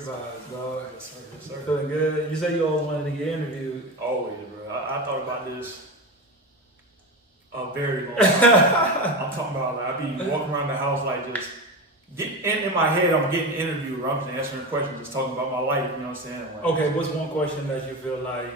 vibes, dog. Yes, sir. Yes, sir. Feeling good. You said you always wanted to get interviewed. Always, bro. I thought about this a very long time. I'm talking about like I be walking around the house like just in my head. I'm getting interviewed. I'm just answering questions, just talking about my life. You know what I'm saying? Like, Okay, what's one question that you feel like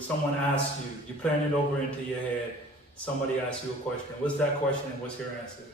someone asks you, you plan it over into your head, somebody asks you a question. What's that question and what's your answer?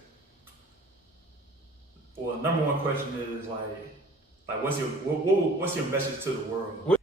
Well, number one question is like what's your message to the world?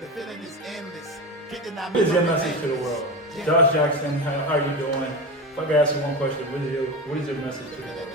The feeling is endless. What is your message to the world? Josh Jackson, how are you doing? If I could ask you one question, what is your message to the world?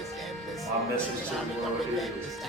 My message to the world is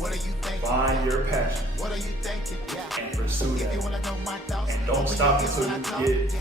What are you thinking? find your passion What are you thinking? and pursue If you that. wanna know my thoughts, And don't stop until you get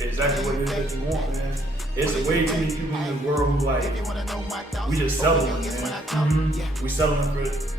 exactly what it is that you want, man. It's way too many people in the world who like, if you wanna know my thoughts, we just settling, man. Yeah. We settling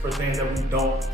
for things that we don't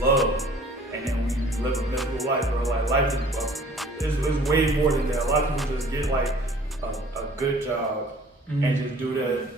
love. And then we live a miserable life, bro. Like life is it's way more than that. A lot of people just get like a good job and just do that,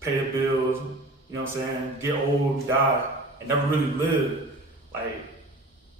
pay the bills, you know what I'm saying, get old, die, and never really live. Like,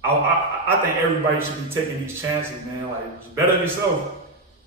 I think everybody should be taking these chances, man. Like, just better yourself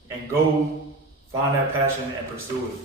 and go find that passion and pursue it.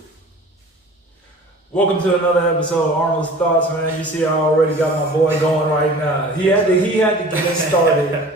Welcome to another episode of Arnold's Thoughts, man. You see I already got my boy going right now. He had to get us started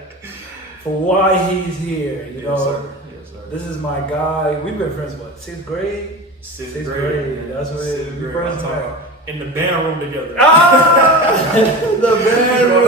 for why he's here, you know. Sir. Yes, sir. This is my guy. We've been friends, what, 6th grade? Sixth grade. That's what it is. We first met. In the band room together. Ah! The band room.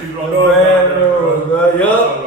People don't know about that, bro. Yup.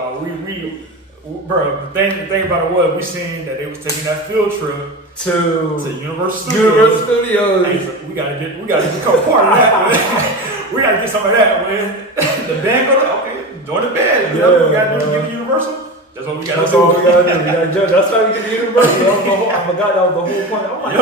Bro, the thing about it was, we seen that they was taking that field trip To Universal Studios. Hey, so we gotta become part of that, man. We gotta get some of that, man. The band okay, join the band. You know what we gotta do to get to Universal? That's what we gotta That's do. all we gotta do. We gotta judge. That's why we get to Universal. I forgot that was the whole point. I'm like,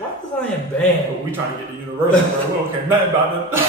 why was I in band? But we trying to get to Universal, bro. We don't care nothing about them.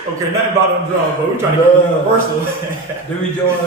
Okay, nothing about them drums, but we trying to get to Universal. Then we join.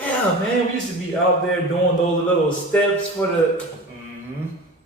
Yeah, man, we used to be out there doing those little steps for the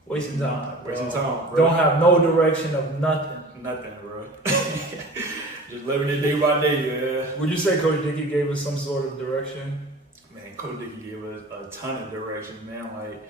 wasting time. Wasting time, bro. Don't have no direction of nothing. Nothing, bro. Just living it day by day, yeah. Would you say Coach Dickey gave us some sort of direction? Man, Coach Dickey gave us a ton of direction, man. Like,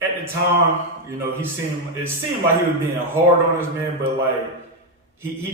at the time, you know, it seemed like he was being hard on us, man, but like, he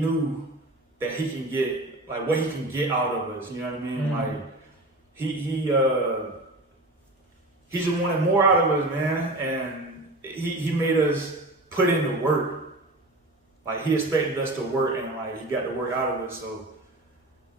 knew that he can get, like, what he can get out of us, you know what I mean? Like, he just wanted more out of us, man, and he made us put in the work. Like, he expected us to work, and like, he got the work out of us, so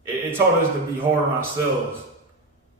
it taught us to be hard on ourselves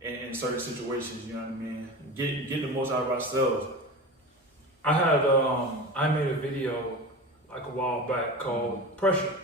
in certain situations, you know what I mean? Get the most out of ourselves. I made a video like a while back called Pressure.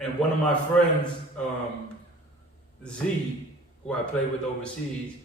And one of my friends, Z, who I played with overseas,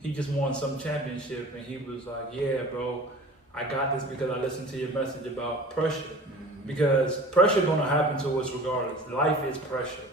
he just won some championship, and he was like, yeah, bro, I got this because I listened to your message about pressure. Because pressure gonna happen to us regardless. Life is pressure.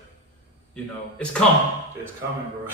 You know, it's coming. It's coming, bro.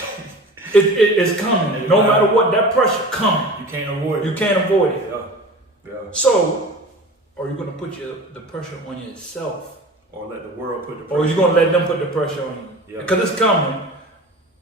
It's coming. No matter what, that pressure coming. You can't avoid it. You can't avoid it. Yeah. So, are you gonna put the pressure on yourself? Or let the world put the pressure. Or are you gonna let them put the pressure on you? Yeah. Because it's coming.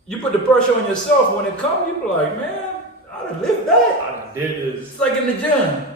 You put the pressure on yourself, when it comes, you be like, man, I done lived that. I done did this. It's like in the gym.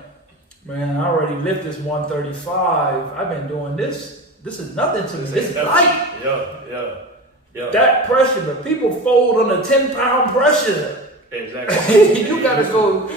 Man, I already lift this 135. I've been doing this. This is nothing to me. This is light. Yeah. That pressure, but people fold on a 10-pound pressure. Exactly. You gotta go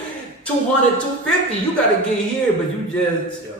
200, 250. You gotta get here, but you just... Yeah.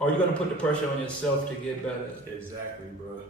Are you gonna put the pressure on yourself to get better? Exactly, bro.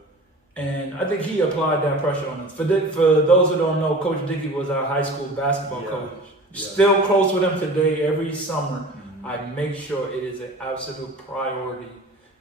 And I think he applied that pressure on us. For those who don't know, Coach Dickey was our high school basketball coach. Yeah. Still close with him today. Every summer, I make sure it is an absolute priority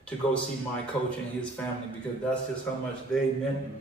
to go see my coach and his family, because that's just how much they meant.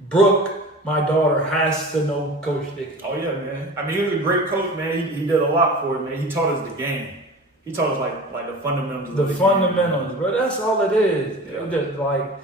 Brooke, my daughter, has to know Coach Dickey. Oh yeah, man. I mean, he was a great coach, man. He did a lot for it, man. He taught us the game. He taught us like the fundamentals. The of the fundamentals, game. bro. That's all it is. Yeah. Just, like,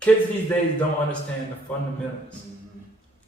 kids these days don't understand the fundamentals.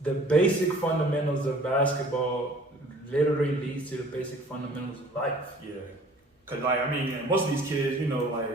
The basic fundamentals of basketball literally leads to the basic fundamentals of life. Yeah. Cause like, I mean, most of these kids, you know, like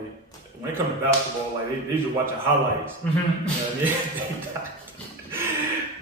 when it comes to basketball, like they just watching highlights. Mm-hmm.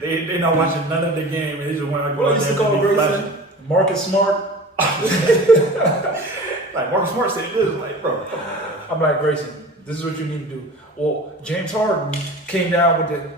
You know, they not watching none of the game, and they just want to go What out used there to call and be Grayson? flashy. Marcus Smart. Like Marcus Smart said this, like, bro, come on. I'm like, Grayson, this is what you need to do. Well, James Harden came down with the,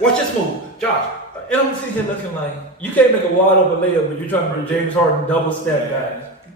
watch this move, Josh. And I'm sitting here looking like, you can't make a wide open layup, but you're trying to do James Harden double step back.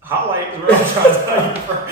Highlights, bro. I'm trying to tell you, bro.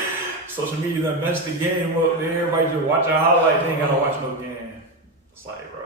Social media done messed the game up, man. Everybody just watch our highlights. They ain't gotta watch no game. It's like, bro.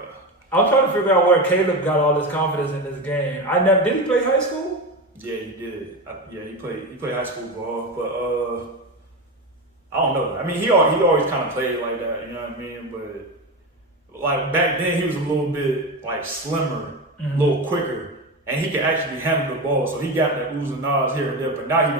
I'm trying to figure out where Caleb got all this confidence in this game. Did he play high school? Yeah, he did. Yeah, he played high school ball, but I don't know. I mean, he always kind of played like that, you know what I mean? But like back then, he was a little bit like slimmer, a little quicker, and he could actually handle the ball. So he got that oohs and ahs here and there. But now he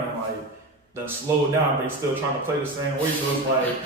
done slowed down, but he's still trying to play the same way. So it's like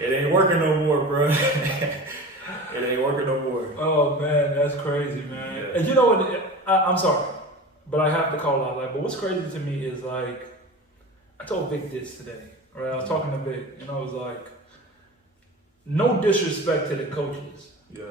it ain't working no more, bro. It ain't working no more. Oh man, that's crazy, man. Yeah. And you know what? I'm sorry, but I have to call it out. Like, but what's crazy to me is like, I told Vic this today. Right, I was talking to Vic, and I was like, no disrespect to the coaches, Yeah.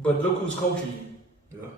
but look who's coaching you. Yeah.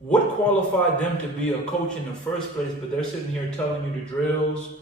What qualified them to be a coach in the first place? But they're sitting here telling you the drills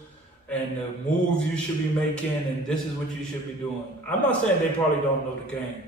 and the moves you should be making, and this is what you should be doing. I'm not saying they probably don't know the game,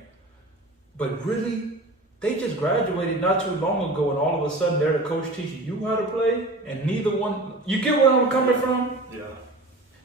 but really, they just graduated not too long ago, and all of a sudden they're the coach teaching you how to play, and neither one. You get where I'm coming from? Yeah.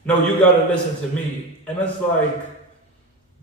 No, you gotta listen to me, and it's like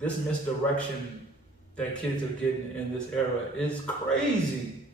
this misdirection that kids are getting in this era is crazy.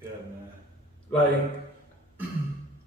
Yeah, man. Like,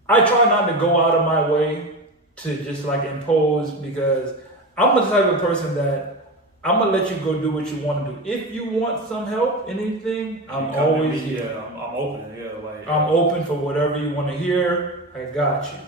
I try not to go out of my way to just like impose, because I'm the type of person that I'm gonna let you go do what you want to do. If you want some help, anything, I'm always here. Yeah, I'm open. Yeah, like I'm open for whatever you want to hear. I got you.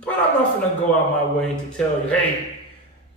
But I'm not gonna go out my way to tell you, hey,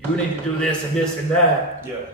you need to do this and this and that. Yeah,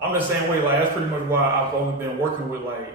I'm the same way. Like that's pretty much why I've only been working with like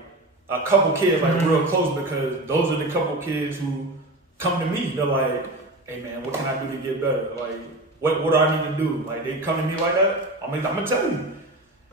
a couple kids, like real close, because those are the couple kids who come to me. They're like, hey man, what can I do to get better? Like, what do I need to do? Like, they come to me like that, I'm gonna tell you.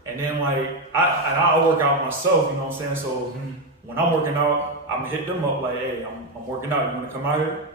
And then like, I'll work out myself, you know what I'm saying? So when I'm working out, I'm gonna hit them up like, hey, I'm working out, you wanna come out here?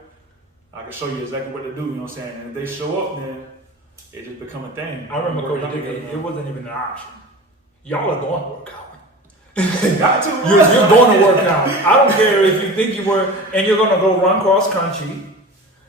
I can show you exactly what to do, you know what I'm saying? And if they show up, then it just become a thing. I remember Working Coach out Dick, together. it wasn't even an option. Y'all are going to work out. Got to, bro. You're going to work out. I don't care if you think you were, and you're going to go run cross country,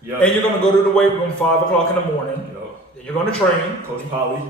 Yeah. and you're going to go to the weight room 5 o'clock in the morning. Yo. Then you're going to train. Coach Polly.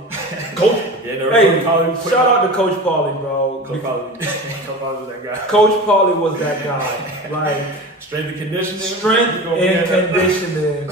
Coach, Yeah, hey, Coach Polly. shout out to Coach Pauly, bro. Coach Polly. Coach Polly was that guy. Coach Pauly was that guy. Like, Strength and conditioning. strength You gonna be and at that- conditioning.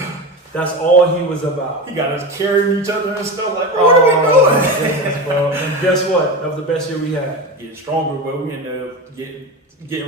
That's all he was about. He got us carrying each other and stuff like, bro, what are we doing? my goodness, bro. And guess what? That was the best year we had. Getting stronger, but we ended up getting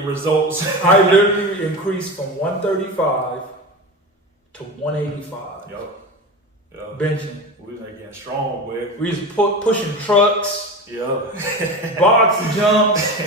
results. I literally increased from 135 to 185. Yo. Benching. We was like getting strong, boy. We was pushing trucks, Yeah. box jumps.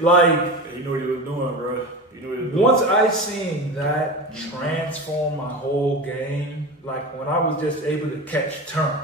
Like, He knew what he was doing, bro. He knew what he was doing. once I seen that transform my whole game, like when I was just able to catch turn,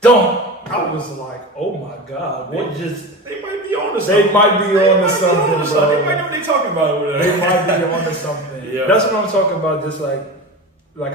dunk, I was like, oh my God, what just... They might be on to something. They might be on to something, They bro. might know what they talking about over there. They might be on to something. Yeah. That's what I'm talking about, just like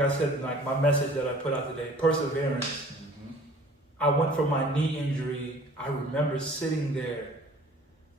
I said, like my message that I put out today, perseverance. I went from my knee injury. I remember sitting there,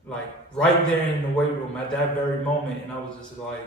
like right there in the weight room at that very moment, and I was just like,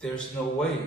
there's no way.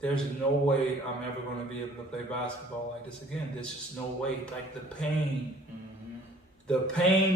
There's no way I'm ever going to be able to play basketball like this again. There's just no way. Like the pain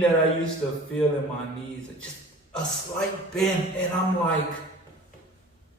that I used to feel in my knees, just a slight bend, and I'm like,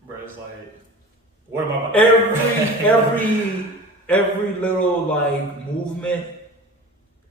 Bro, it's like, what am I about every little like movement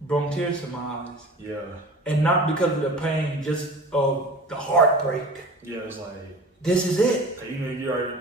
brought tears to my eyes. Yeah. And not because of the pain, just of the heartbreak. Yeah, it's like, This is it. you know,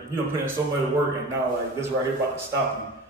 you put in so much work, and now like this right here about to stop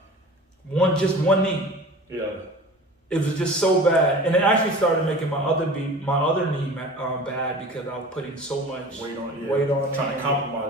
Just one knee. you. Yeah. it was just so bad, and it actually started making my other knee bad because I was putting so much weight on trying to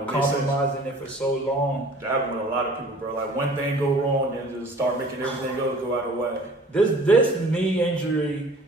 compromising it for so long. That happened with a lot of people, bro. Like one thing go wrong, and just start making everything else go out of the way. This knee injury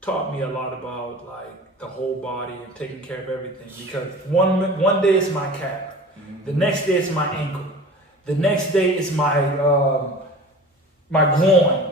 taught me a lot about like the whole body and taking care of everything. Because one day it's my calf, the next day it's my ankle, the next day it's my groin.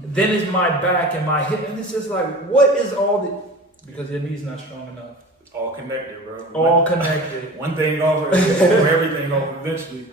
Then it's my back and my hip, and it's just like, what is all the? Because your knee's not strong enough. It's all connected, bro. All connected. One thing off, or everything off eventually.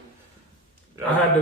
Yeah. I had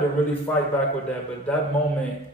to really fight back with that, but that moment,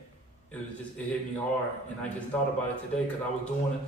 it hit me hard, and I just thought about it today because I was doing it.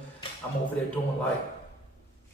I'm over there doing like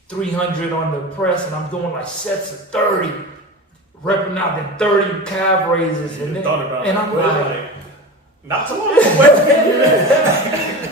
300 on the press, and I'm doing like sets of 30, repping out the 30 calf raises, and I'm like. Not too long away.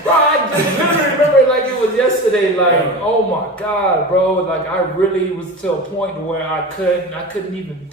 Bro, I just literally remember it like it was yesterday. Like, oh my God, bro. Like, I really was to a point where I couldn't even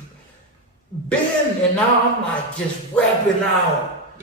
bend. And now I'm like just repping out.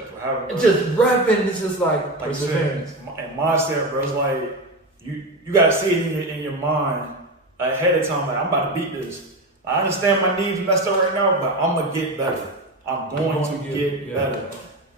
Just repping. It's just like perseverance. And mindset, bro. It's like, you got to see it in your mind ahead of time. Like, I'm about to beat this. I understand my knees messed up right now, but I'm going to get better. I'm going to get better.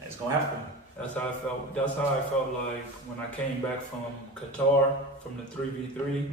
It's gonna happen. That's how I felt. That's how I felt like when I came back from Qatar, from the 3v3.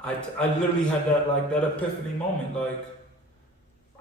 I literally had that epiphany moment. Like,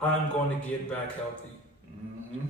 I'm going to get back healthy.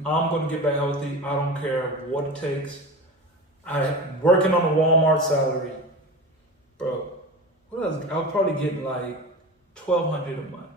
I'm going to get back healthy. I don't care what it takes. I'm working on a Walmart salary, bro. What else? I was probably getting like $1,200 a month.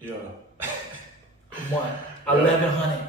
Yeah. A month. 1,100.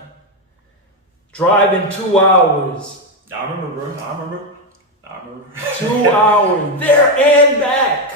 Driving 2 hours. I remember, bro. I remember. 2 hours there and back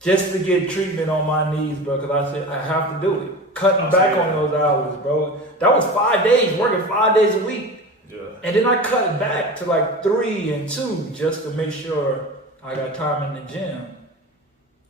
just to get treatment on my knees, bro. Because I said I have to do it. Cutting back on those hours, bro. That was 5 days, working 5 days a week. Yeah. And then I cut back to like 3 and 2 just to make sure I got time in the gym.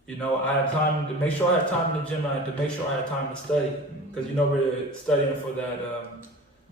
You know, I had time to make sure I had time in the gym. I had to make sure I had time to study because we're studying for that.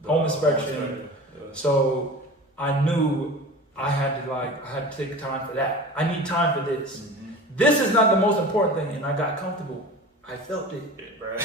Home inspection. So I knew I had to take time for that. I need time for this. This is not the most important thing, and I got comfortable. I felt it. Yeah, bro.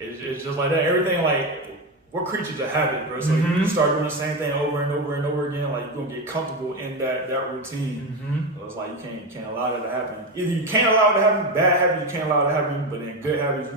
It's just like that. Everything, like, we're creatures of habit, bro. So you start doing the same thing over and over and over again, like, you're gonna get comfortable in that routine. So it's like you can't allow that to happen. Either you can't allow it to happen, bad habits you can't allow it to happen, but in good habits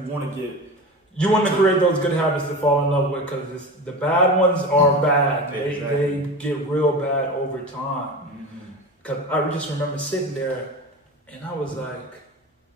you want to create those good habits to fall in love with, because the bad ones are bad. They get real bad over time. Because I just remember sitting there, and I was like,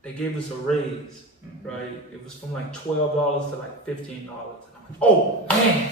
they gave us a raise, right? It was from like $12 to like $15. And I'm like, oh man,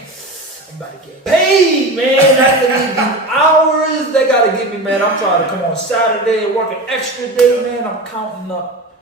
I'm about to get paid, man. After these hours they gotta give me, man. I'm trying to come on Saturday and work an extra day, man. I'm counting up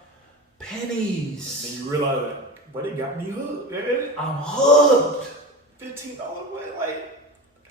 pennies. And you realize that. But they got me hooked. I'm hooked. $15 away, like,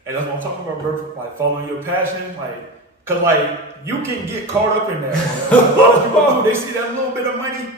and that's what I'm talking about, bro. Like following your passion, like, cause like you can get caught up in that. A lot of people do. They see that little bit of money,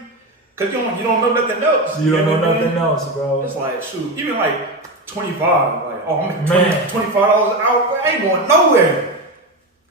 cause you don't know nothing else. You don't know nothing else, bro. It's like shoot, even like 25. Like, oh, I'm making $25 an hour. But I ain't going nowhere.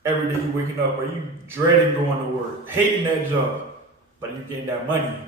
Every day you waking up, or you dreading going to work, hating that job, but you getting that money.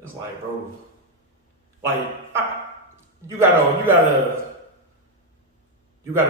It's like, bro. Like, you gotta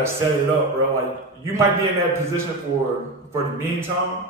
set it up, bro. Like, you might be in that position for the meantime,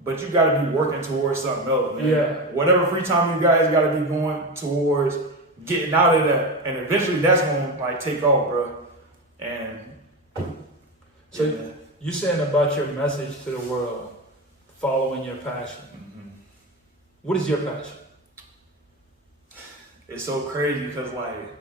but you gotta be working towards something else, man. Yeah. Whatever free time you guys gotta be going towards getting out of that, and eventually that's gonna like take off, bro. And so you saying about your message to the world, following your passion. What is your passion? It's so crazy because, like,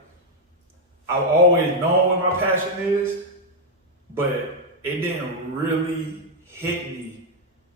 I've always known what my passion is, but it didn't really hit me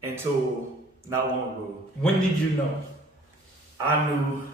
until not long ago. When did you know? I knew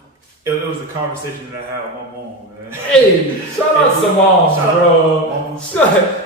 it was a conversation that I had with my mom, man. Hey, shout out to moms, bro.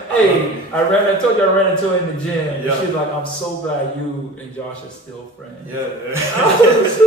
Hey, I told you I ran into her in the gym. Yeah. She's like, I'm so glad you and Josh are still friends. Yeah.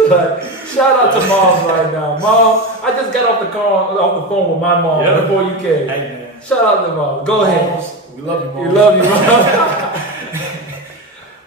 Like, shout out to moms right now. Mom, I just got off the phone with my mom before you came. Hey, man. Shout out to mom. Go ahead. We love you, Mom. We love you,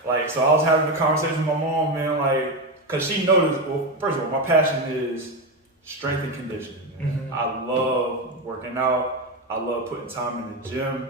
bro. Like, so I was having a conversation with my mom, man, like, cause she noticed, well, first of all, my passion is strength and conditioning. Mhm. I love working out. I love putting time in the gym.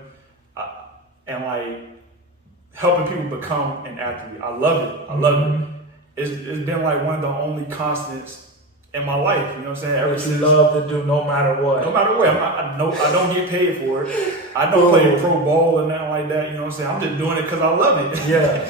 And like, helping people become an athlete. I love it. I love it. It's been like one of the only constants in my life, you know what I'm saying? Ever What you since, love to do no matter what. no matter what, I don't get paid for it. I don't play pro ball or nothing like that, you know what I'm saying? I'm just doing it because I love it. Yeah.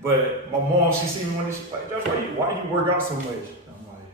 But my mom, she see me one day, she's like, Josh, why do you work out so much? I'm like,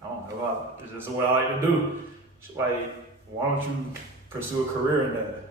I don't know, it's just what I like to do. She's like, why don't you pursue a career in that?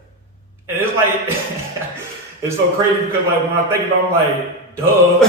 And it's like, it's so crazy because like when I think about it, I'm like, duh.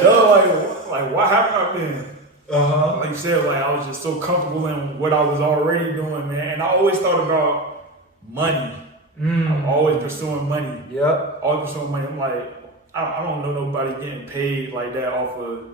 Duh, like what haven't I been? Like you said, like I was just so comfortable in what I was already doing, man. And I always thought about money. I'm always pursuing money. Yep. Always pursuing money. I'm like, I don't know nobody getting paid like that off of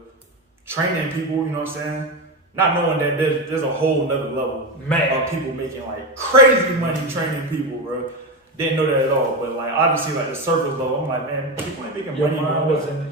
training people, you know what I'm saying? Not knowing that there's a whole nother level of people making like crazy money training people, bro. Didn't know that at all. But like obviously like the surface level, I'm like, man, people ain't making Your money.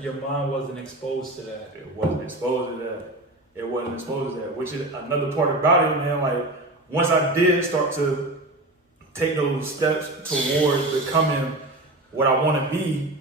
your mind wasn't exposed to that. It wasn't exposed to that. It wasn't exposed to that. Which is another part about it, man. Like once I did start to take those steps towards becoming what I want to be,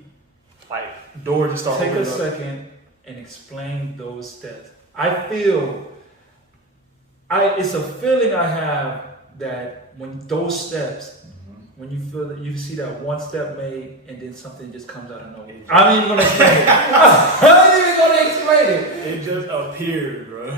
like doors just start Take a opening up. second and explain those steps. I feel, it's a feeling I have that when those steps, when you feel that you see that one step made and then something just comes out of nowhere. I ain't even gonna explain it. I ain't even gonna explain it. It just appeared, bro.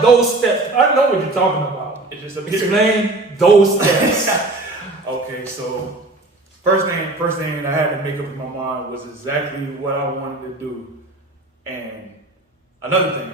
Those steps, I know what you're talking about. It just appeared. Explain those steps. Okay, so first thing that I had to make up in my mind was exactly what I wanted to do. And another thing,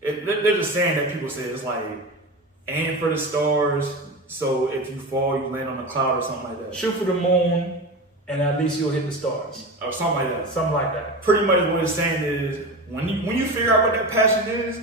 there's a saying that people say, it's like, aim for the stars, so if you fall, you land on a cloud or something like that. Shoot for the moon, and at least you'll hit the stars. Or something like that. Something like that. Pretty much what it's saying is, when you figure out what that passion is,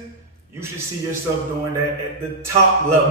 you should see yourself doing that at the top level.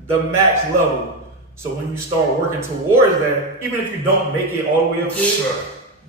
The max level. So when you start working towards that, even if you don't make it all the way up there,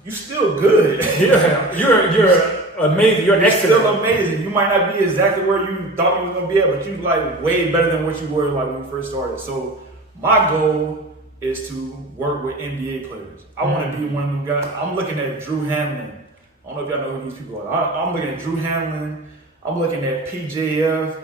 you're still good. Yeah, you're amazing. You're excellent. Still amazing. You might not be exactly where you thought you were gonna be at, but you like way better than what you were like when you first started. So my goal is to work with NBA players. I want to be one of them guys. I'm looking at Drew Hamlin. I don't know if y'all know who these people are. I'm looking at Drew Hamlin. I'm looking at PJF.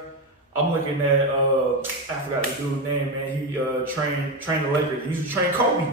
I'm looking at I forgot the dude's name, man. He trained the Lakers. He used to train Kobe.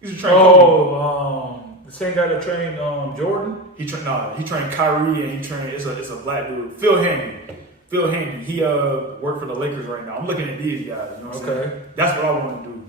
The same guy that trained Jordan? He trained Kyrie, and it's a black dude. Phil Handy. He worked for the Lakers right now. I'm looking at these guys, you know what I'm saying? That's what I want to do.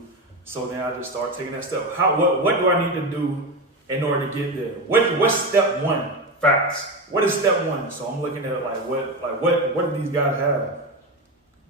So then I just start taking that step. What do I need to do in order to get there? What's step one? Facts. What is step one? So I'm looking at what do these guys have?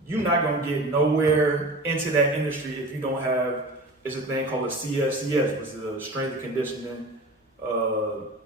You're not gonna get nowhere into that industry if you don't have, it's a thing called a CSCS, which is a strength and conditioning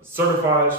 certified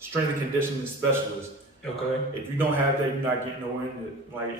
strength and conditioning specialist. Okay. If you don't have that, you're not getting nowhere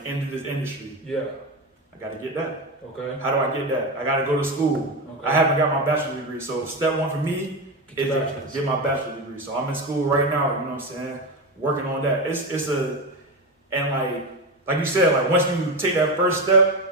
into this industry. Yeah. I gotta get that. Okay. How do I get that? I gotta go to school. Okay. I haven't got my bachelor's degree. So step one for me is to get my bachelor's degree. So I'm in school right now, you know what I'm saying? Working on that. And like you said, like once you take that first step,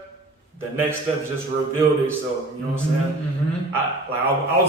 the next step is just reveal themselves. You know what I'm saying? I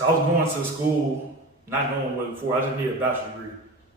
was going to school not knowing what before. I just needed a bachelor's degree.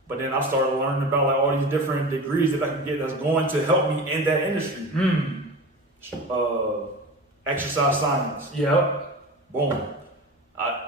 But then I started learning about like all these different degrees that I can get that's going to help me in that industry. Exercise science. Yep. Boom.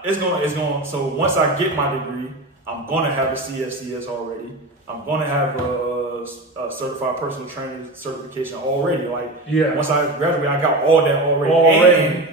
It's going. So once I get my degree, I'm gonna have a CSCS already. I'm gonna have a certified personal training certification already. Once I graduate, I got all that already. And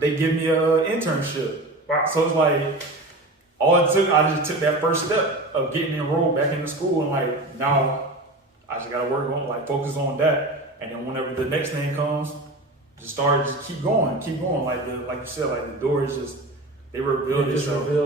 they give me an internship. Wow. So it's like I just took that first step of getting enrolled back into school, and now I just gotta work on focus on that. And then whenever the next thing comes, just keep going. Like you said, the doors they reveal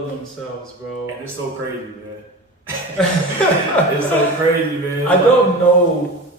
themselves, bro. And it's so crazy, man. It's so crazy, man. I don't know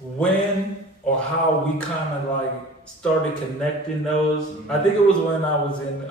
when or how we kind of like started connecting those. I think it was when I was in,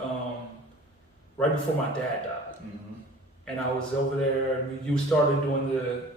right before my dad died. And I was over there, and you started doing the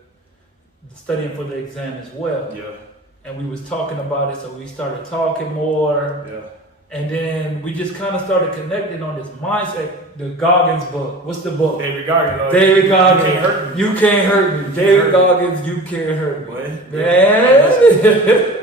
studying for the exam as well. Yeah. And we was talking about it, so we started talking more. Yeah. And then we just kind of started connecting on this mindset. The Goggins book. What's the book? David Goggins. David Goggins. You can't hurt me. You can't hurt me. David Goggins, you can't hurt me. What? Man.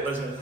Listen.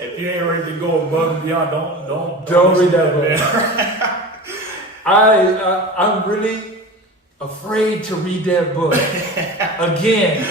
If you ain't ready to go above and beyond, Don't read that book. I'm really afraid to read that book again.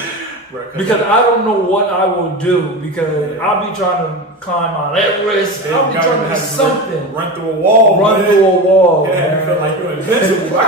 Because I don't know what I will do, because I'll be trying to climb Mount Everest, I'll be trying to do something. Run through a wall. Yeah, you feel like you're invincible. I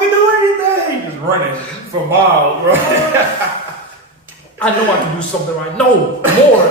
can do anything. Just running for miles, bro. I know I can do something right. No, more.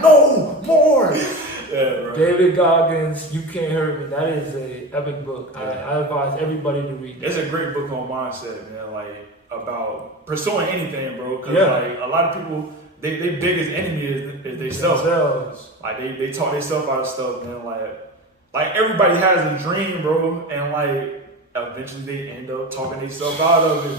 No, more. Yeah, bro. David Goggins, You Can't Hurt Me. That is a epic book. I advise everybody to read it. It's a great book on mindset, man. Like, about pursuing anything, bro. Because like a lot of people, they biggest enemy is themselves. Like they talk themselves out of stuff, man. Like everybody has a dream, bro, and like eventually they end up talking themselves out of it,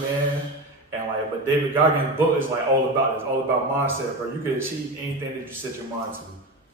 man. And like, but David Goggins' book is like all about this, all about mindset, bro. You can achieve anything that you set your mind to.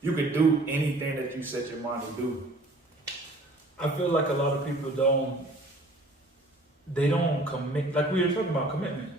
You could do anything that you set your mind to do. I feel like a lot of people don't commit. Like we were talking about commitment.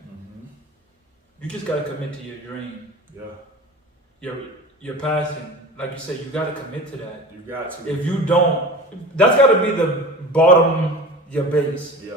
You just gotta commit to your dream. Yeah. Your passion. Like you said, you gotta commit to that. You got to. If you don't, that's gotta be the bottom, your base. Yeah.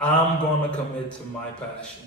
I'm gonna commit to my passion.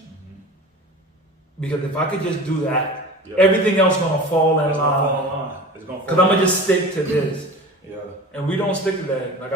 Because if I could just do that, everything else gonna fall in line. Because I'm gonna just stick to this. Yeah. And we don't stick to that. Like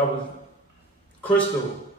Crystal,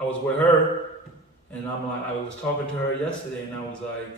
I was with her, and I was talking to her yesterday, and I was like,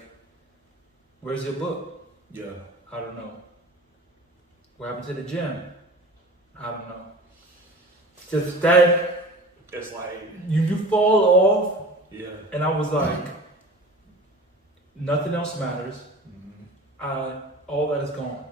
"Where's your book?" Yeah. I don't know. What happened to the gym? I don't know. Just that. It's like you fall off. Yeah. And I was like, nothing else matters. All that is gone.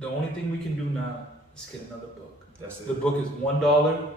The only thing we can do now is get another book. That's it. The book is $1.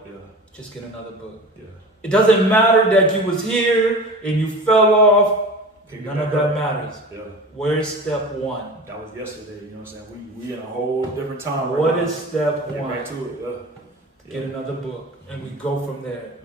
Yeah. Just get another book. Yeah. It doesn't matter that you was here and you fell off. None of that matters. Yeah. Where's step one? That was yesterday. You know what I'm saying? We in a whole different time. What is step one? Get back to it. Get another book, and we go from there.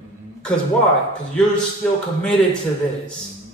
Cause why? Because you're still committed to this.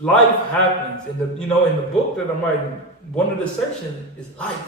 Life happens. In the book that I'm writing, one of the sections is life.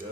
Yeah.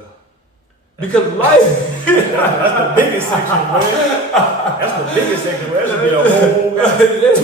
Because life. That's the biggest section, man. That's the biggest section, man. That should be a whole 20-page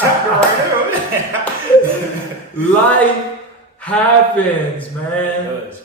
chapter right there. Life happens, man. It does.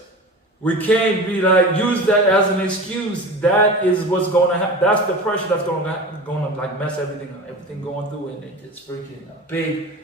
We can't be like, use that as an excuse. That is what's going to happen. That's the pressure that's going to like mess everything up. Everything going through, and it just freaking a big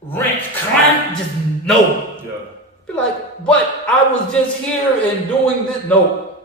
wrench. Just no. Yeah. Be like, but I was just here and doing this. No.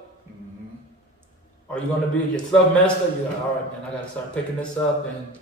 Are you going to be your stuff messed up? You're like, all right, man, I got to start picking this up and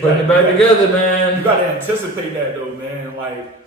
putting it back together, man. You got to anticipate that, though, man. Like,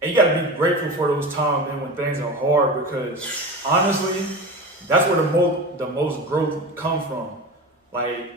and you got to be grateful for those times, man, when things are hard, because honestly, that's where the most growth comes from. Like,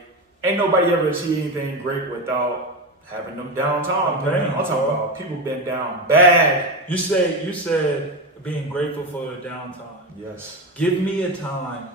ain't nobody ever achieved anything great without having them downtime, man. I'm talking about people been down bad. You said being grateful for the downtime. Yes. Give me a time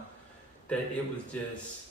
that it was just,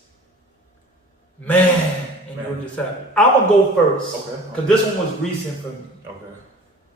man, and you were just happy. I'm going to go first. Okay. Because this one was recent for me. Okay.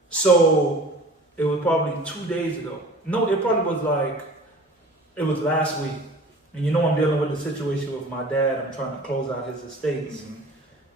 So it was probably 2 days ago. No, it probably was it was last week. And I'm dealing with a situation with my dad. I'm trying to close out his estates.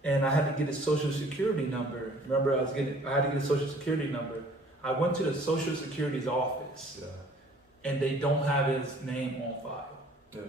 And I had to get his social security number. Remember, I had to get his social security number. I went to the social security's office. Yeah. And they don't have his name on file. Yeah.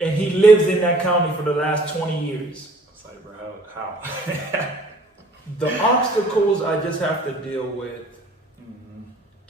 And he lives in that county for the last 20 years. It's like, bro, how? The obstacles I just have to deal with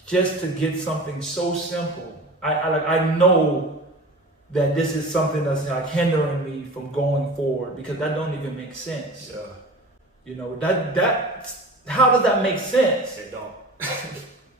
just to get something so simple. I know that this is something that's like hindering me from going forward, because that don't even make sense. Yeah. That how does that make sense? It don't.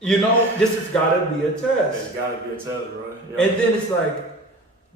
You know, this has got to be a test. It's gotta be a test, bro. Yeah. And then it's like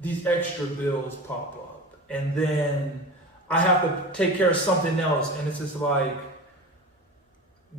these extra bills pop up, and then I have to take care of something else, and it's just like,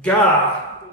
God,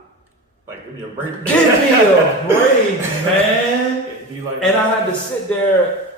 like, give me a break. give me a break, man. Be like, And I had to sit there.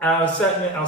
I was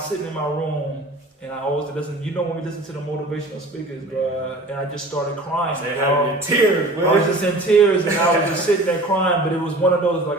sitting in my room, and I always listen. You know, when we listen to the motivational speakers, bro, and I just started crying. they have in tears, bro. I was just in tears, and I was just sitting there crying. But it was one of those like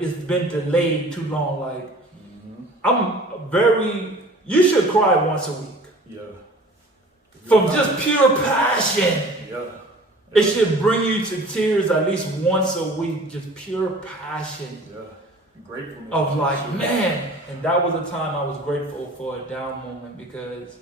it's been delayed too long. Like I'm very. You should cry once a week. Yeah. From just pure passion. Yeah. It should bring you to tears at least once a week. Just pure passion. Yeah. Grateful. Of like, man. And that was a time I was grateful for a down moment because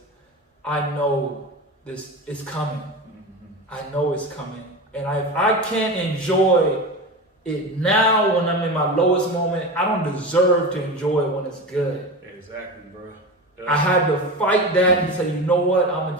I know this is coming. I know it's coming. And I can't enjoy it now when I'm in my lowest moment. I don't deserve to enjoy it when it's good. Exactly, bro. Yeah. I had to fight that and say, you know what? I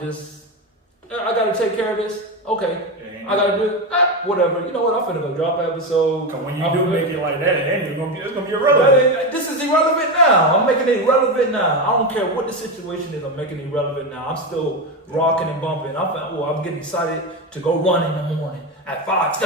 gotta take care of this. Okay. I gotta do it. Whatever. You know what? I'm finna go drop an episode. Cause when you do make it like that, it's gonna be irrelevant. This is irrelevant now. I'm making it relevant now. I don't care what the situation is. I'm making it relevant now. I'm still rocking and bumping. I'm getting excited to go run in the morning at 5:30.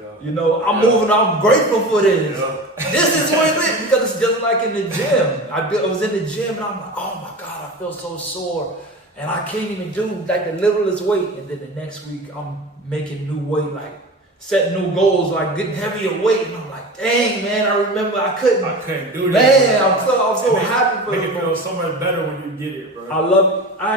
Yeah. You know, I'm moving. I'm grateful for this. Yeah. This is what it is because it's just like in the gym. I was in the gym and I'm like, oh my God, I feel so sore. And I can't even do like the littlest weight. And then the next week I'm making new weight, like setting new goals, like getting heavier weight. And I'm like, dang, man, I remember I couldn't do this. Man, I'm so happy for you. Make you. it feel so much better when you get it, bro. I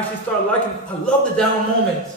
actually started I love the down moments.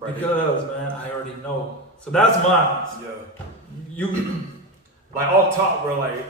Right. Because, man, I already know. So that's mine. Yeah. You, like off top, bro, like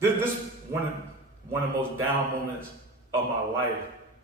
this one of the most down moments of my life.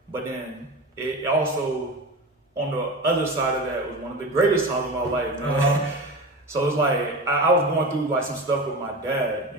But then it also, on the other side of that, was one of the greatest times of my life, man. So it's like I was going through like some stuff with my dad.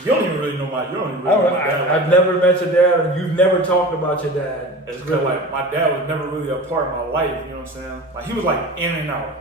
You don't even really know my dad. I've never met your dad, and you've never talked about your dad. It's because like my dad was never really a part of my life. You know what I'm saying? Like he was like in and out.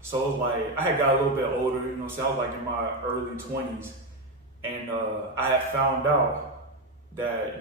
So it was like I had got a little bit older. You know what I'm saying? I was like in my early 20s, and I had found out that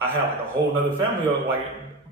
I had like a whole other family of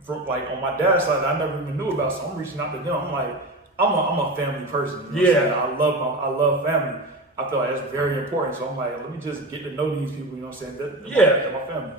from on my dad's side that I never even knew about. So I'm reaching out to them. I'm like, I'm a family person. You know what I love family. I feel like that's very important. So I'm like, let me just get to know these people. You know what I'm saying? They're my family.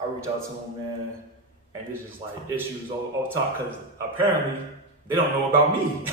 I reach out to them, man, and it's just like issues off top because apparently they don't know about me.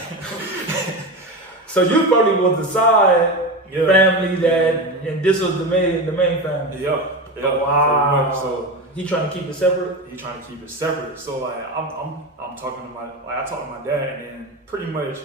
So you probably was the side family that, and this was the main family. Yeah. Wow. So he trying to keep it separate. So like I'm talking to I talked to my dad, and then pretty much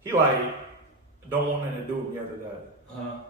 he like don't want nothing to do with me after that.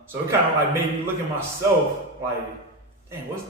So it kind of like made me look at myself like, dang, what's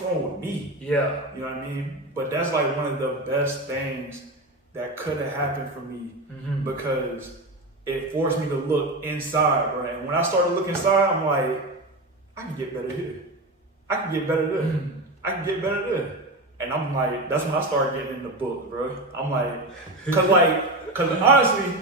wrong with me? Yeah. You know what I mean? But that's like one of the best things that could have happened for me because it forced me to look inside, right? And when I started looking inside, I'm like, I can get better here. I can get better there. I can get better there. And I'm like, that's when I started getting in the book, bro. I'm like, cause honestly,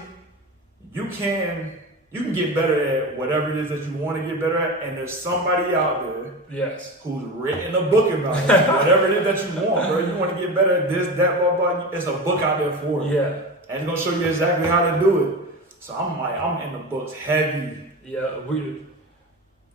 you can get better at whatever it is that you want to get better at, and there's somebody out there who's written a book about it. Whatever it is that you want, bro. You want to get better at this, that, blah, blah. It's a book out there for it. Yeah. And it's gonna show you exactly how to do it. So I'm in the books heavy. Yeah,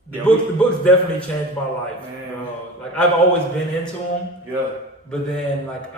the books definitely changed my life. Man. Like I've always been into them. Yeah. But then like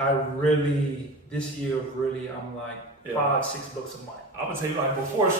this year I'm like 5-6 books a month. I'm gonna tell you like before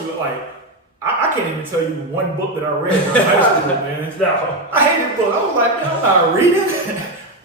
I can't even tell you one book that I read in high school, man. No. I hated books. I was like, man, I'm not reading.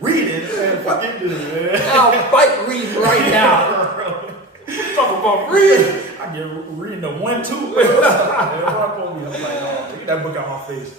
Man, fuck it, man. I'll fight reading right now. Talk about reading. I get reading the 1-2. I'm like, oh, get that book out my face.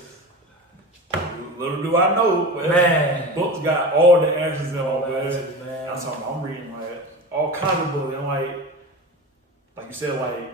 Little do I know, man. Books got all the answers in all that. Man. That's something I'm reading like all kinds of books. And like you said, like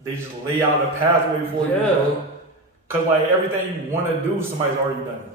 they just lay out a pathway for you, bro. Cause like everything you want to do, somebody's already done it,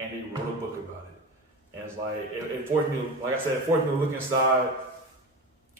and they wrote a book about it. And it's like it forced me, like I said, it forced me to look inside,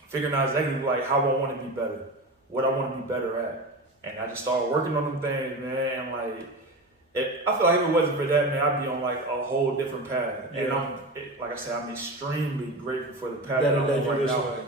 figuring out exactly like how I want to be better. what I want to be better at. And I just started working on them things, man. And like, I feel like if it wasn't for that, man, I'd be on like a whole different path. Yeah. And like I said, I'm extremely grateful for the path That'll that I'm lead you on right this now. way.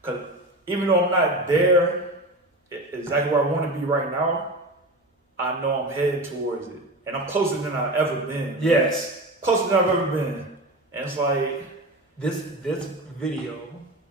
Because even though I'm not there exactly where I want to be right now, I know I'm headed towards it. And I'm closer than I've ever been. Yes. Closer than I've ever been. And it's like, This video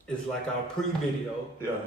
is like our pre-video. yeah.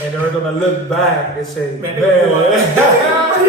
And they're gonna look back and say, man, He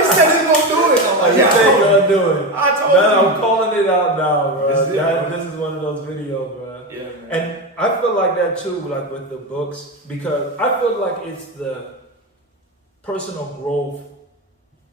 said he's gonna do it. I'm like, you think gonna do it. I told Man, you. I'm calling it out now, bro. This is it, bro. This is one of those videos, bro. Yeah, man. And I feel like that too, like with the books, because I feel like it's the personal growth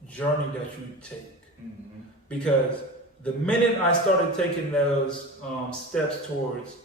journey that you take. Mm-hmm. Because the minute I started taking those steps towards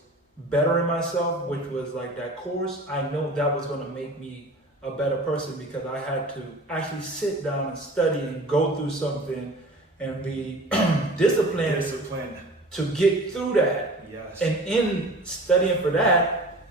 bettering myself, which was like that course, I know that was going to make me a better person, because I had to actually sit down and study and go through something and be disciplined to get through that. Yes. And in studying for that,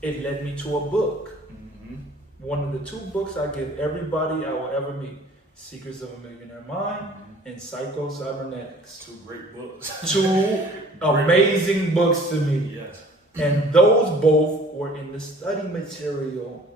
it led me to a book. Mm-hmm. One of the 2 books I give everybody I will ever meet: Secrets of a Millionaire Mind and Psycho Cybernetics. 2 great books. 2 amazing books to me. Yes. And those both were in the study material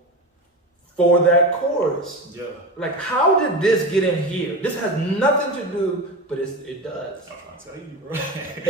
for that course. Yeah. Like, how did this get in here? This has nothing to do, but it does. I'm trying to tell you, bro.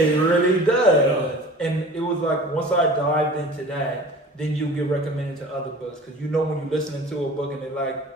It really does. Yeah. And it was like, once I dived into that, then you get recommended to other books. Because you know when you're listening to a book and they're like,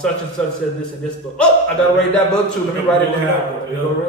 such and such said this in this book. Oh, I gotta read that book too. Let me write it down.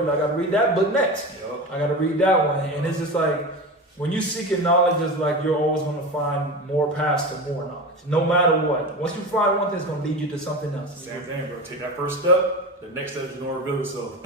I gotta read that book next. I gotta read that one. And it's just like, when you seeking knowledge, it's like you're always gonna find more paths to more knowledge. No matter what. Once you find one thing, it's gonna lead you to something else. Same thing, bro. Take that first step, the next step is gonna reveal itself.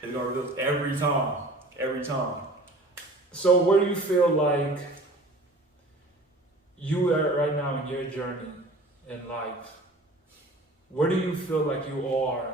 It's gonna reveal every time. Every time. So where do you feel like you are right now in your journey in life? Where do you feel like you are?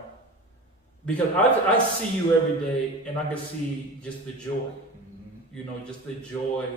Because I see you every day, and I can see just the joy. You know, just the joy,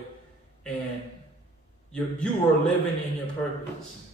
and you are living in your purpose.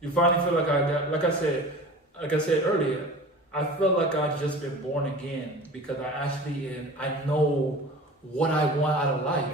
You finally feel like like I said earlier, I feel like I've just been born again, because I know what I want out of life.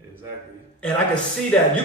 Exactly. And I can see that.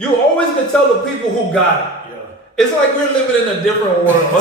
You always can tell the people who got it. Yeah. It's like we're living in a different world.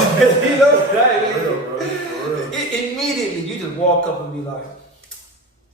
You know, For real. Immediately you just walk up and be like,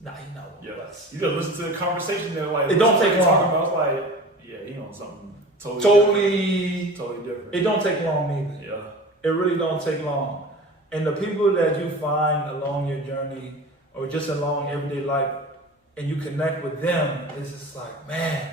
nah, you know. Yeah. You gotta listen to the conversation that like it don't take long. Talking about, it's like, yeah, he on something totally different. It don't take long either. Yeah. It really don't take long. And the people that you find along your journey, or just along everyday life, and you connect with them, it's just like, man,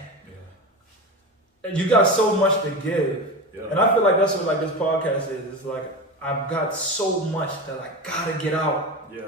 you got so much to give. Yeah. And I feel like that's what like this podcast is. It's like, I've got so much that I gotta get out. Yeah.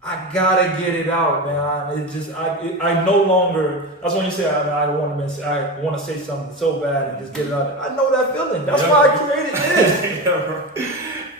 I gotta get it out, man. It just, I no longer. That's when you say I want to say something so bad and just get it out. I know that feeling. That's why I created this.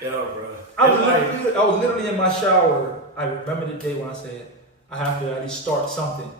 Yeah, bro. I was literally in my shower. I remember the day when I said I have to at least start something.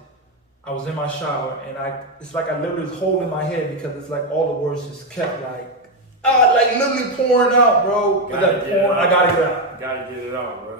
I was in my shower, and it's like I literally was holding my head, because it's like all the words just kept like literally pouring out, bro. I gotta get it out. Gotta get it out, bro.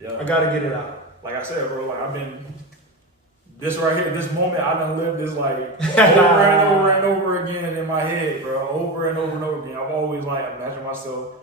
Yeah. I gotta get it out. Like I said, bro, like I've been, this right here, this moment, I done lived this like over and over and over again in my head, bro. Over and over and over again. I've always like imagined myself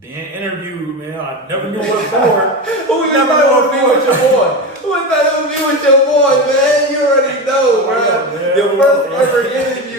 being interviewed, man. I never knew what for. Who you thought would be with your boy? Who thought it would be with your boy, man? You already know, bro. Your first ever interview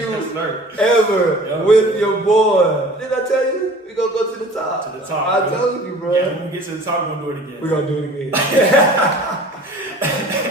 ever with your boy. Did I tell you? We're gonna go to the top. To the top. I told you, bro. Yeah, when we get to the top, we're gonna do it again. We're gonna do it again.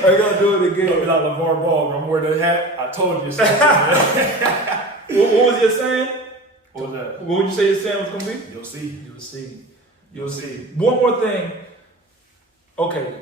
We're gonna do it again. It's like LeVar Ball, I'm wearing the hat. I told you something. What was your saying? What was that? What would you say your saying was gonna be? You'll see. You'll see. You'll see. One more thing. Okay,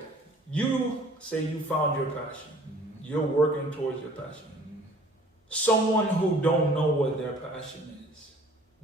you say you found your passion. Mm-hmm. You're working towards your passion. Mm-hmm. Someone who don't know what their passion is,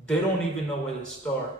they don't even know where to start.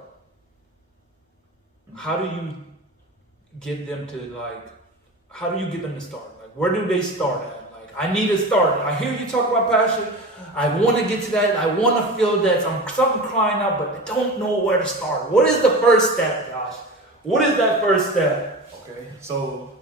How do you get them to how do you get them to start? Like, where do they start at? Like, I need to start. I hear you talk about passion. I want to get to that. I want to feel that. I'm something crying out, but I don't know where to start. What is the first step, Josh? What is that first step? Okay, so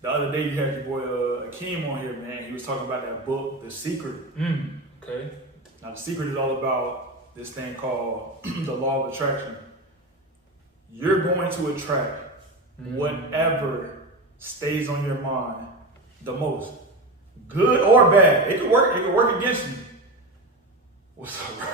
the other day you had your boy Akeem on here, man. He was talking about that book, The Secret. Okay. Now, The Secret is all about this thing called the law of attraction. You're going to attract whatever stays on your mind the most, good or bad. It could work against you. What's up,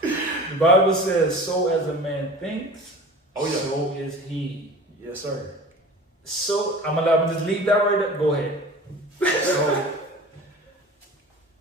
bro? The Bible says, so as a man thinks, Oh, yeah. so is he. Yes, sir. So, I'm gonna just leave that right there. Go ahead. So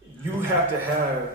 you have to have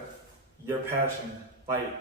your passion. Like,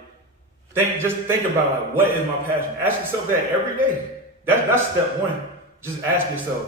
just think about, like, what is my passion? Ask yourself that every day. That's step one. Just ask yourself,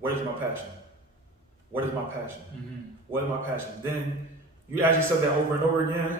what is my passion? What is my passion? What is my passion? Then you ask yourself that over and over again.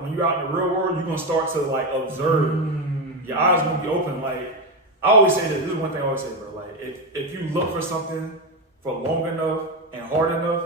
When you're out in the real world, you're gonna start to like observe. Your eyes gonna be open. Like, I always say this is one thing I always say, bro. Like, if you look for something for long enough and hard enough,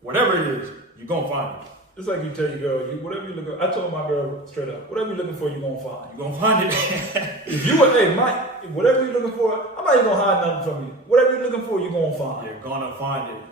whatever it is, you're gonna find it. It's like you tell your girl, whatever you looking. I told my girl straight up, whatever you're looking for, you're gonna find. You're gonna find it. If you were, hey, Mike, whatever you're looking for, I'm not even gonna hide nothing from you. Whatever you're looking for, you're gonna find. You're gonna find it.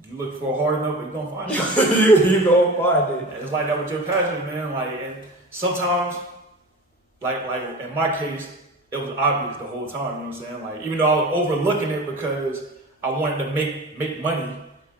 If you look for it hard enough, you're gonna find it. You're gonna find it. And it's like that with your passion, man. Like, and sometimes, like in my case, it was obvious the whole time. You know what I'm saying? Like, even though I was overlooking it because I wanted to make money,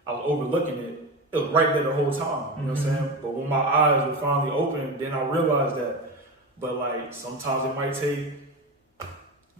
I was overlooking it. It was right there the whole time. You know what I'm saying? But when my eyes were finally open, then I realized that. But like, sometimes it might take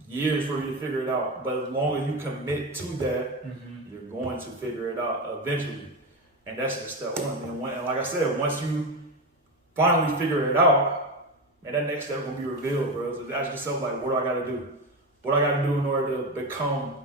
years for you to figure it out. But as long as you commit to that, you're going to figure it out eventually. And that's just step one. And like I said, once you finally figure it out, man, that next step will be revealed, bro. So ask yourself, like, what do I got to do? What do I got to do in order to become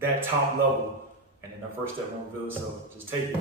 that top level? And then the first step won't reveal itself. Just take it.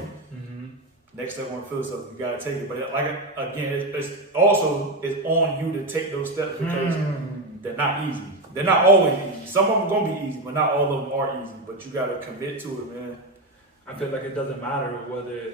Next step won't reveal itself. You got to take it. But like, again, it's on you to take those steps because they're not easy. They're not always easy. Some of them are going to be easy, but not all of them are easy. But you got to commit to it, man. I feel like it doesn't matter whether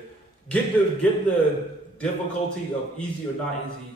get the difficulty of easy or not easy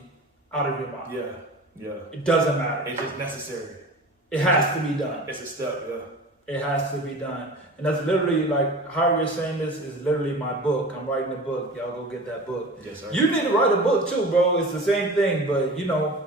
out of your mind. Yeah. It doesn't matter. It's just necessary. It has to be done. It's a step, yeah. It has to be done. And that's literally like how you're saying this is literally my book. I'm writing a book. Y'all go get that book. Yes, sir. You need to write a book too, bro. It's the same thing, but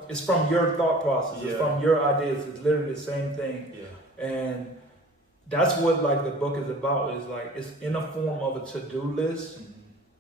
it's from your thought process. It's from your ideas. It's literally the same thing. Yeah. And that's what like the book is about. Is like it's in a form of a to-do list.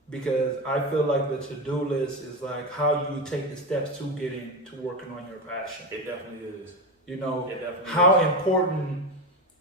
Because I feel like the to-do list is like how you take the steps to getting to working on your passion. It definitely is. It definitely how important.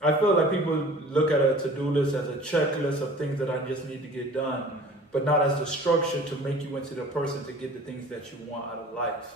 I feel like people look at a to-do list as a checklist of things that I just need to get done, but not as the structure to make you into the person to get the things that you want out of life.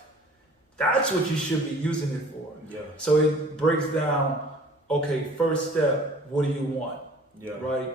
That's what you should be using it for. Yeah. So it breaks down, okay, first step, what do you want? Yeah. Right?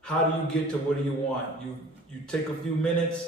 How do you get to what do you want? You take a few minutes.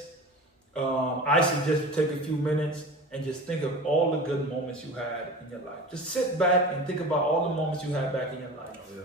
I suggest you take a few minutes and just think of all the good moments you had in your life. Just sit back and think about all the moments you had back in your life. Yeah.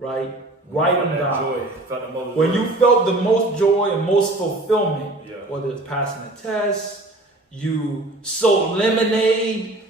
Right? Write them down. When you felt the most joy and most fulfillment, whether it's passing a test, you sold lemonade,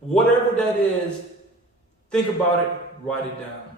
whatever that is, think about it, write it down.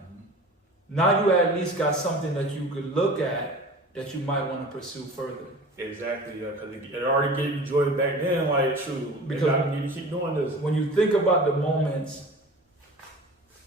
Now you at least got something that you could look at that you might want to pursue further. Exactly, because it already gave you joy back then, like, true. Because I need to keep doing this. When you think about the moments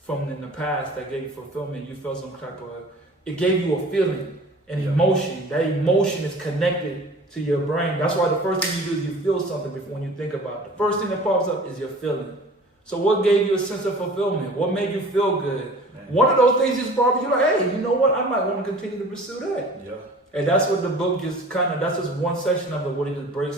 from in the past that gave you fulfillment, you felt some type of, it gave you a feeling, an emotion. That emotion is connected to your brain. That's why the first thing you do is you feel something before when you think about it. The first thing that pops up is your feeling. So what gave you a sense of fulfillment? What made you feel good? One of those things is probably you're like, hey, you know what? I might want to continue to pursue that. Yeah. And that's what the book just that's just one section of it, what it just breaks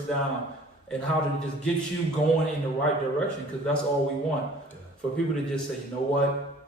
down and how to just get you going in the right direction, because that's all we want. Yeah. For people to just say, you know what?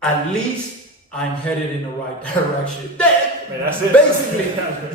At least I'm headed in the right direction. Man, that's it. Basically,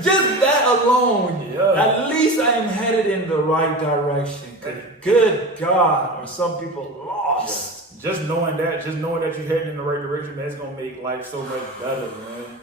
just that alone, at least I am headed in the right direction. Good God, are some people lost? Just knowing that you're heading in the right direction, that's gonna make life so much better, man.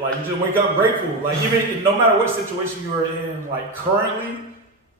like you just wake up grateful. Like even no matter what situation you are in, like currently,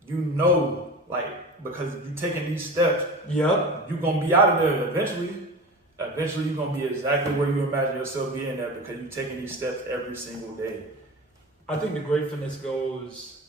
you know, like because you taking these steps, Yep. you're gonna be out of there eventually. Eventually, you're gonna be exactly where you imagine yourself being at because you're taking these steps every single day. I think the gratefulness goes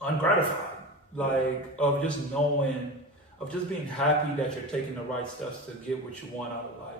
ungratified, like of just knowing, of just being happy that you're taking the right steps to get what you want out of life.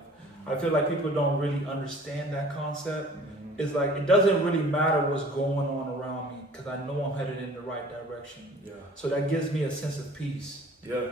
I feel like people don't really understand that concept. It's like it doesn't really matter what's going on around me because I know I'm headed in the right direction. Yeah. So that gives me a sense of peace. Yeah.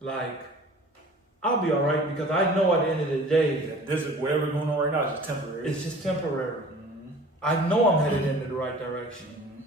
Like I'll be all right because I know at the end of the day Yeah. This is whatever going on right now is just temporary. it's just temporary. I know I'm headed in the right direction.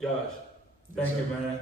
Josh, thank you, man.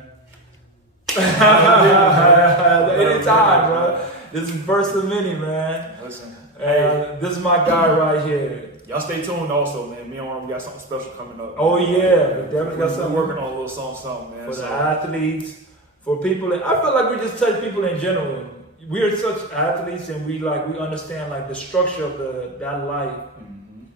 Anytime, bro. This is first of many, man. Listen, This is my guy right here. y'all stay tuned also, man. Me and Arnold, we got something special coming up. Oh yeah, we definitely got We're something working on a little something, man. for the athletes, for people. I feel like we just touch people in general. We are such athletes, and we understand like the structure of that life.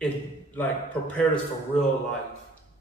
It like prepared us for real life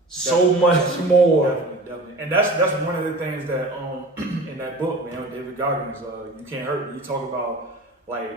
so much more. Definitely. And that's one of the things that in that book, man, with David Goggins, You Can't Hurt Me, you talk about like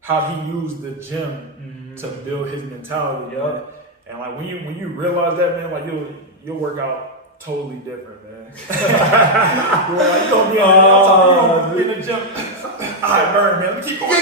how he used the gym to build his mentality. Man. And like when you realize that, man, like you'll work out totally different, man. You're gonna be in the gym. I burn, man. Let me keep going.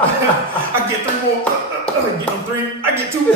I get 3 more. I get them 3. I get 2 more.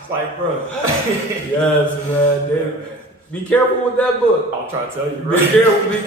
It's like, bro. Yes, man. Dude. Be careful with that book. I'll try to tell you, bro. Be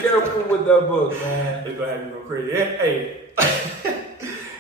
careful with that book, man. It's gonna have you go crazy.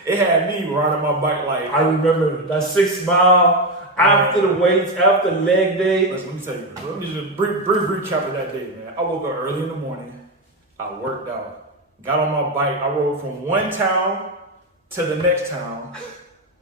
It had me riding my bike like. I remember that 6 mile after the weights, after leg day. Listen, let me tell you, bro. Let me just brief recap of that day, man. I woke up early in the morning. I worked out. Got on my bike. I rode from one town to the next town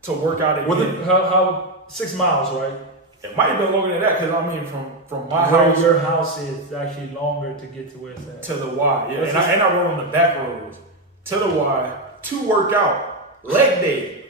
to work out again. How 6 miles, right? It might have been longer than that because I mean from my Where house your house is actually longer to get to where it's at. to the Y. Yeah, and I rode on the back roads to the Y to work out. Leg day,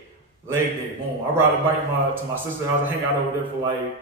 boom. I ride a bike to my sister's house. I hang out over there for like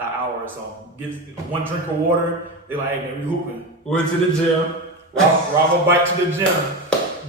an hour or something. Get 1 drink of water. They like, hey man, we hooping. Went to the gym. Ride my bike to the gym.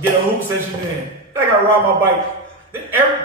Get a hoop session in. I gotta ride my bike.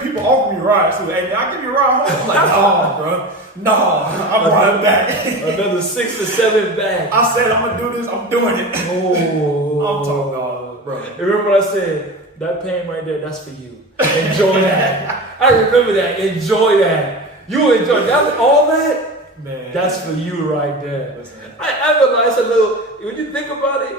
People offer me rides too. Hey man, I'll give you a ride home. I'm like, nah, bro. Nah, I'm riding back. Another 6 to 7 back. I said I'm gonna do this. I'm doing it. Oh, I'm talking about, bro. Remember what I said? That pain right there, that's for you. Enjoy that. I remember that. Enjoy that. You enjoy that. All that, Man, that's for you right there. Listen. I realized a little, when you think about it,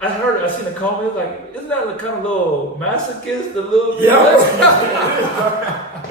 I seen a comment, like, isn't that a kind of little masochist, a little bit? Yeah.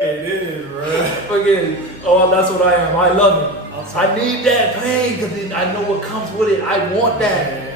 It is, bro. Forget, oh, that's what I am. I love it. I need that pain because I know what comes with it. I want that.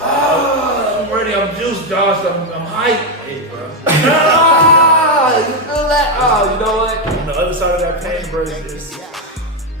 I'm ready. I'm juiced, Josh. I'm hyped. Hey, bro. You feel that? You know what? On the other side of that pain, bro, is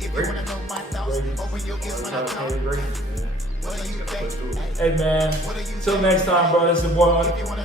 If you wanna know my thoughts, open your ears when I talk. What do you think? Hey, man. Till next time, bro. This is your boy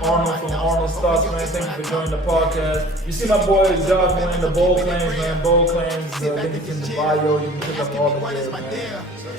Arnold from Arnold's Thoughts, man. Thank you for joining the podcast. You see my boy Josh, man, the Boldclaims, man. Boldclaims, link is in the bio. You can pick up all the gear, man.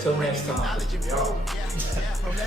Till next time.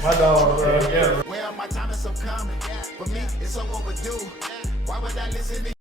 My dog, bro. Yeah. Well, my time is so common. For me, it's so overdue. Why would I listen to